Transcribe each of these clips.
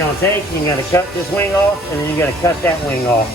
going to take, you're going to cut this wing off, and then you're going to cut that wing off.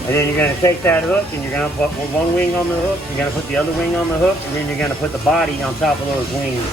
And then you're going to take that hook, and you're going to put one wing on the hook, you're going to put the other wing on the hook, and then you're going to put the body on top of those wings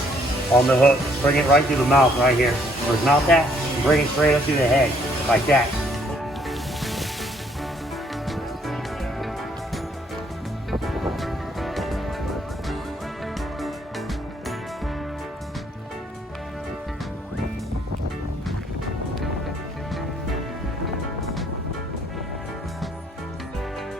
on the hook. Bring it right through the mouth right here. Where it's mouth at, bring it straight up through the head, like that.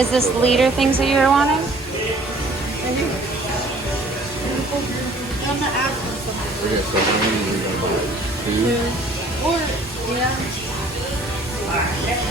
Is this the leader things that you were wanting? I'm not asking for Okay, so how many are you gonna buy? Two? Or, yeah.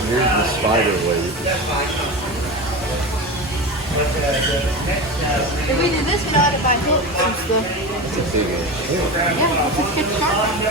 Here's the spider weight. If we do this, we know how to buy hooks and stuff. That's a big one. Yeah, let's just get started.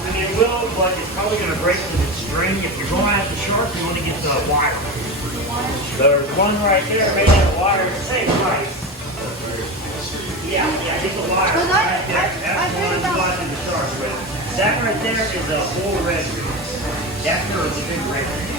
I mean, it will, but it's probably going to break with its string. If you're going after shark, you want to get the wire. There's one right there made out of wire. It's the same price. Yeah, get the wire. Right there. That's the one you want to shark with. That right there is a full red ring. That there is a big red ring.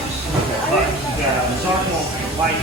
But the shark won't bite,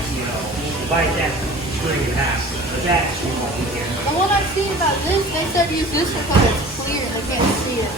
bite that string in half. But that's what won't be here. The one I've seen about this, they said use this one because it's clear. They can't see it.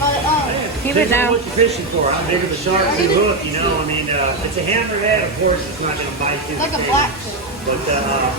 But, Keep it now. What you're fishing for. How big of a shark can hook, I mean, it's a hammerhead, of course, it's not going to bite through like the a thing. black tip. But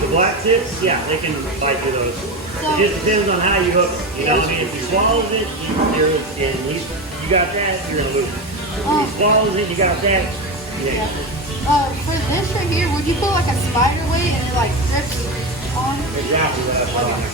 the black tips, yeah, they can bite through those. So, It just depends on how you hook it. You know what I mean? If he swallows it, you got that, you're going to lose it. If he swallows it, you got that, yeah. For this right here, would you put like a spider weight and it like grips on? Exactly what I was talking.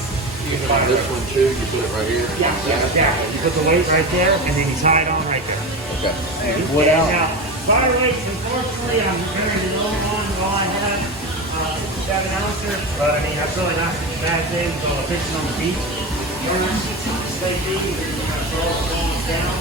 You can buy this one too, you put it right here. Yeah, exactly. You put the weight right there, and then you tie it on right there. Okay. What else? Now, spider weights, unfortunately, I'm carrying the only one all I have. 7 ouncer, but I mean, that's really not a bad thing. So I'm fishing on the beach. Stay deep, you're going to throw it going down.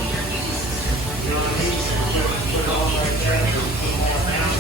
You know what I mean? Put it all right there, and put it all around.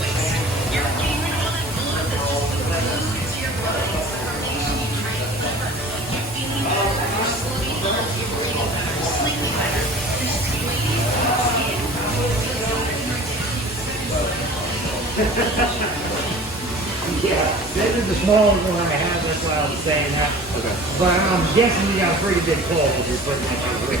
Yeah, this is the smallest one I have, that's why I was saying that. Okay. But I'm guessing you got a pretty big pull if you're putting it in the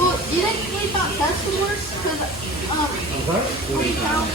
Well, you didn't sleep out testing work? Because, 40 pounds.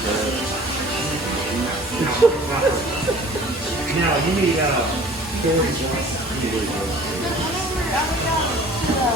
No, you need 40 points. Whenever I went down to the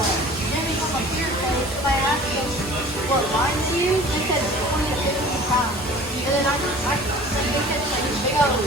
Jimmy from a pier place, I asked them what line to use. They said 20 to 50 pounds. And then they said like big old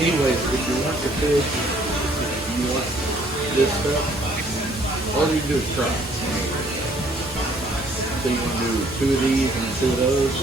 Anyways, if you want to fish, if you want this stuff, all you do is try. So you want to do 2 of these and 2 of those?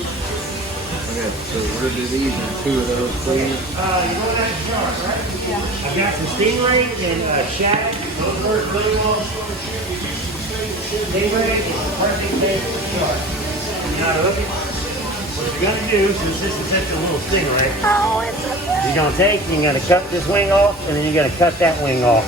Okay, so we're going to do these and 2 of those, please. You know that shark, right? Yeah. I've got some stingray and shad. Those are really well. Stingray is the perfect bait for shark. You know how to hook it? What you're going to do, since this is such a little stingray, you're going to take, you're going to cut this wing off, and then you're going to cut that wing off.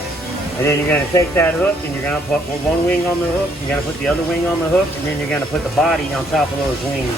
And then you're going to take that hook, and you're going to put one wing on the hook, you're going to put the other wing on the hook, and then you're going to put the body on top of those wings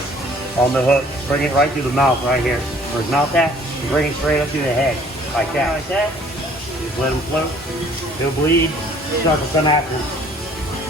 on the hook. Bring it right through the mouth right here. Where his mouth at, and bring it straight up through the head. Like that. Like that. Just let him float. He'll bleed. Shark will come after him.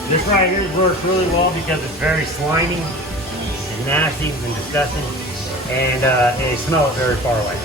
This right here works really well because it's very slimy and nasty and disgusting. And you smell it very far away.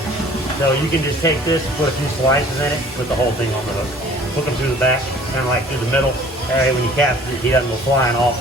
So you can just take this, put a few slices in it, put the whole thing on the hook. Hook them through the back, kind of like through the middle. That way when you cast it, he doesn't go flying off.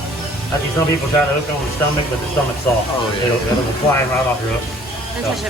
I see some people try to hook on the stomach, but the stomach's soft. Oh, yeah. It'll go flying right off your hook.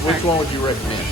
Which one would you recommend?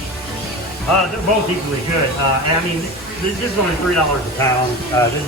They're both equally good. And I mean, this is only $3 a pound.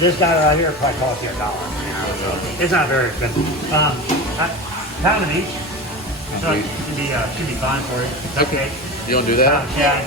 This guy right here probably costs you $1. It's not very expensive. Pound of each. So it should be fine for you. It's okay. You want to do that? Yeah.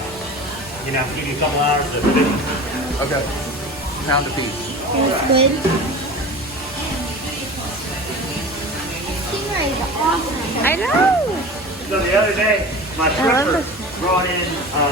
You know, give you a couple hours to finish. Okay. Pound a piece. It's good. Stingray is awesome. I know. So the other day, my shrimper brought in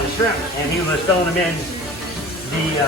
the shrimp, and he was throwing them in the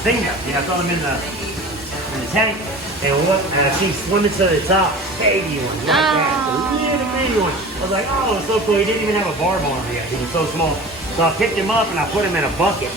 thing now. You know, throwing them in the tank. And I see swimming to the top, baby one, like that. Yeah, the baby one. I was like, oh, it's so cool. He didn't even have a barb on him yet. He was so small. So I picked him up and I put him in a bucket.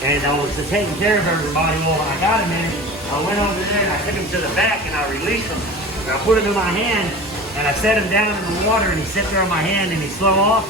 And I was taking care of everybody. Well, when I got him in it, I went over there and I took him to the back and I released him. And I put him in my hand and I set him down in the water and he sat there on my hand and he swam off.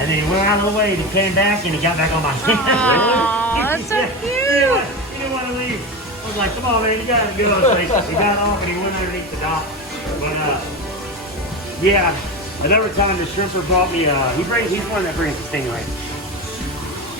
And then he went out of the way and he came back and he got back on my hand. Aww, that's so cute. He didn't want to leave. I was like, come on, man, you gotta go. So he got off and he went underneath the dock. But yeah, another time the shrimper brought me, he's one that brings the Stingray.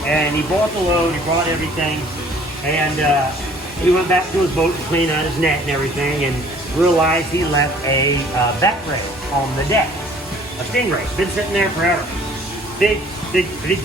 And he bought the load, he brought everything, and he went back to his boat to clean out his net and everything, and realized he left a back ray on the deck. A Stingray, been sitting there forever. Big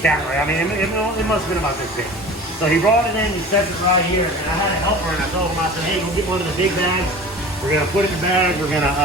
back ray. I mean, it must have been about this big. So he brought it in and set it right here, and I had a helper, and I told him, I said, hey, go get one of the big bags. We're gonna put it in the bag. We're gonna,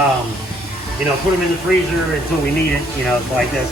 put them in the freezer until we need it. You know, it's like this.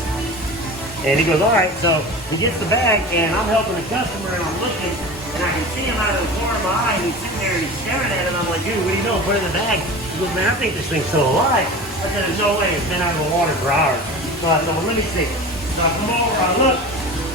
And he goes, all right. So he gets the bag, and I'm helping the customer, and I'm looking, and I can see him out of the corner of my eye, and he's sitting there, and he's staring at it, and I'm like, dude, what are you doing? Put it in the bag. He goes, man, I think this thing's still alive. I said, there's no way. It's been out of the water for hours. So I said, well, let me see. So I come over, I look.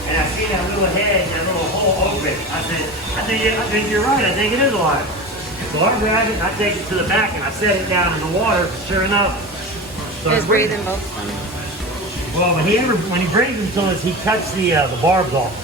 And I see that little head, that little hole open. I think you're right. I think it is alive. So I grab it, I take it to the back, and I set it down in the water. Sure enough, so He's breathing both. Well, when he brings them to us, he cuts the barbs off.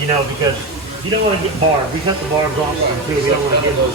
You know, because you don't want to get barbed. We cut the barbs off of them too. We don't want to get those.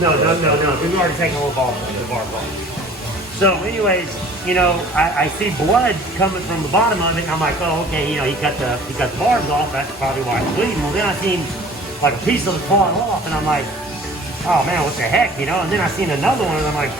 No. We've already taken all the barbs off. So, anyways. You know, I see blood coming from the bottom of it. I'm like, oh, okay, you know, he cut the barbs off. That's probably why it's bleeding. Well, then I seen like a piece of it falling off, and I'm like, oh man, what the heck, you know? And then I seen another one, and I'm like,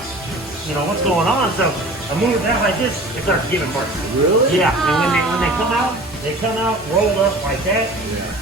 you know, what's going on? So I move it down like this. It starts giving birth. Really? Yeah. And when they come out rolled up like that,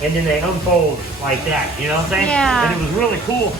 and then they unfold like that. You know what I'm saying? Yeah. And it was really cool.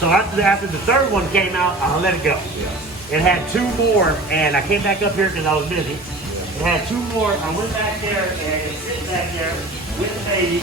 So after the third one came out, I let it go. Yeah. It had two more, and I came back up here because I was busy. It had two more. I went back there and sit back there with the babies.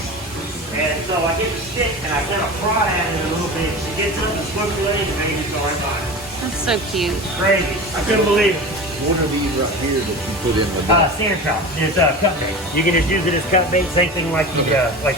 And so I get the stick and I kind of prod at it a little bit. She gets up and swims away, and the babies go right by it. That's so cute. Crazy. I couldn't believe it. What are these right here that you put in the sand trout. It's cut bait. You can just use it as cut bait, same thing like the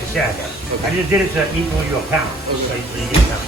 shad does. Okay. I just did it to equal you a pound. Okay. So you get a pound.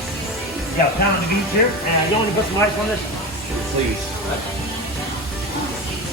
You got a pound of beef here. You want to put some ice on this? Please.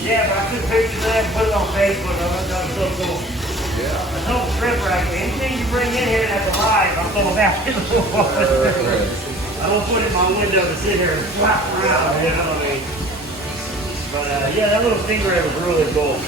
Yeah, but I took pictures of that and put it on Facebook. That was so cool. Yeah. I told the stripper, anything you bring in here that's alive, I'm throwing back in the water. I don't put it in my window to sit here and flap around, you know what I mean? But yeah, that little Stingray was really cool.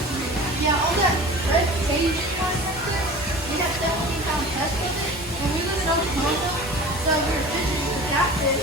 Yeah, all that red sage one right there, we got 17-pound test with it, and we looked it up in Mojo, so we were fishing with the captain,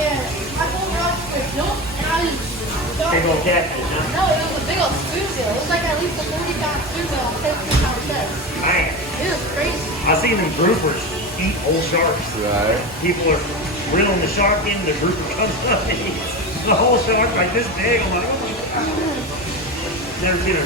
and I pulled her up with a jump, and I just started. Big old catfish, huh? No, it was a big old spoonbill. It was like at least a 40-pound spoonbill on 17-pound test. Man. It was crazy. I've seen them groupers eat whole sharks. Right. People are reeling the shark in, the grouper comes up and eats the whole shark like this big. I'm like, oh my God. Never seen a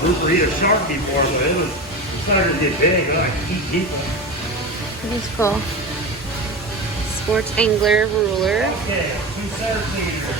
grouper eat a shark before, but it was starting to get big. It like eat people. That's cool. Sports angler ruler. Okay, 2 centimeters.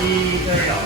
there you go.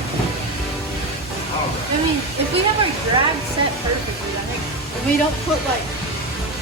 I mean, if we have our drag set perfectly, I think, and we don't put like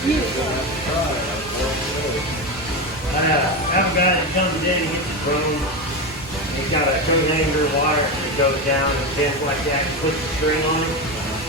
here. I have a guy that comes in and gets his drone. He's got a coat hanger wire and it goes down and bends like that and puts the string on it.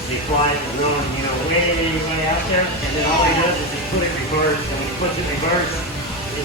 He flies the drone, you know, way out there. And then all he does is he put it reverse. And when he puts it reverse,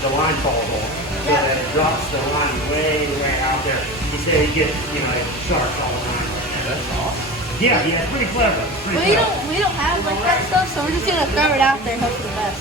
the line falls off. So that it drops the line way out there. He said he gets, you know, sharks all the time. That's awesome. Yeah, it's pretty clever. We don't have like that stuff, so we're just gonna throw it out there and hope for the best.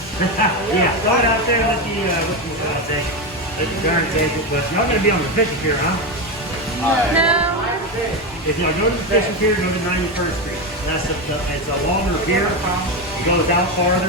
Yeah, throw it out there, let the current take it. But you're not gonna be on the fishing pier, huh? No. If you go to the fishing pier, go to 91st Street. It's a longer pier. It goes out farther.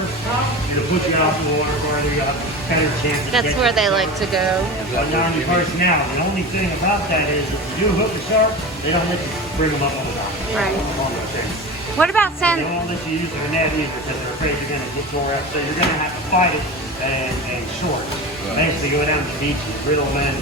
It'll put you out in the water farther. You have a better chance of That's where they like to go. On 91st now. The only thing about that is if you do hook a shark, they don't let you bring them up on the dock. Right. On the thing. What about They won't let you use their net either because they're afraid you're going to get tore up. So you're going to have to fight it and short. Basically go down to the beach and reel them in,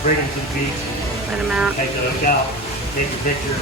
bring them to the beach, let them out? take the hook out, take a picture,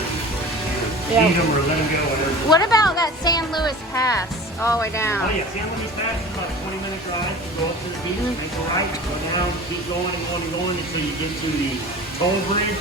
feed them or let them go, whatever. What about that San Luis Pass all the way Oh down? yeah, San Luis Pass is about a 20-minute drive. You go up to the beach, make a right, go down, keep going and going and going until you get to the toll bridge.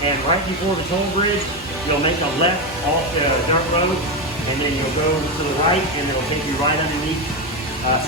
And right before the toll bridge, you'll make a left off the dirt road, and then you'll go to the right, and it'll take you right underneath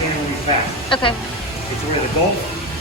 San Luis Pass. Okay. It's where the Gulf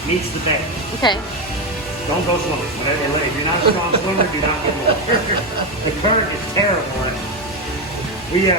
meets the bay. Okay. Don't go swimming. If you're not a strong swimmer, do not get in the water. The current is terrible. We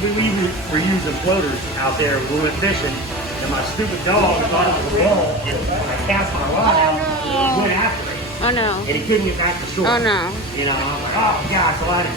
were using floaters out there. We went fishing, and my stupid dog thought it was a bull, and I cast my rod out, and he went after it. Oh no. And he couldn't get back to shore. Oh no. You know, I'm like, oh gosh, so I had to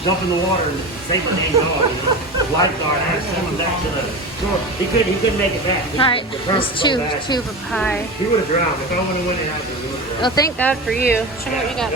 jump in the water and save my dang dog. The lifeguard, I had to swim him back to the shore. He couldn't make it back. All right, this tube of pie. He would have drowned. If I would have went in after, he would have drowned. Well, thank God for you. Show me what you got.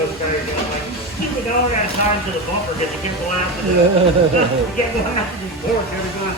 Keep the dog out of time to the bumper because he kept going after the he kept going after the board every time.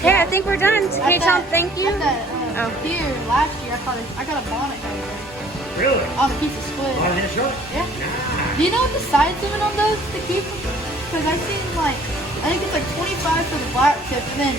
Okay, I think we're done. Hey Tom, thank you. At the pier last year, I got a bonnet cover Really? on a piece of squid. On that short? Yeah. Nah. Do you know what the size limit on those to keep them? Because I've seen like, I think it's like 25 for the black tip, and then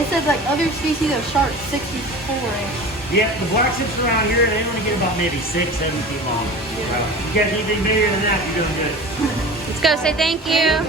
it says like other species of sharks 64 inch. Yeah, the black tips around here, they only get about maybe 6-7 feet long. Yeah. You get anything bigger than that, you're doing good. Let's go say thank you.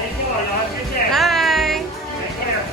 Thank you all. Y'all have a good day. Bye. Take care.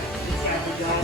Good job.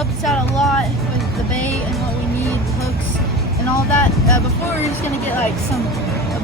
helped us out a lot with the bait and what we need, the hooks and all that. Before we were just gonna get like some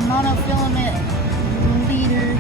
monofilament leader,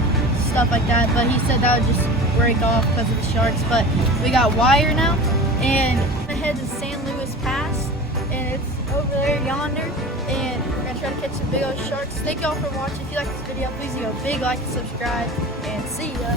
stuff like that, but he said that would just break off because of the sharks. But we got wire now, and we're gonna head to San Luis Pass, and it's over there yonder, and we're gonna try to catch some big old sharks. Thank y'all for watching. If you like this video, please give a big like and subscribe, and see ya.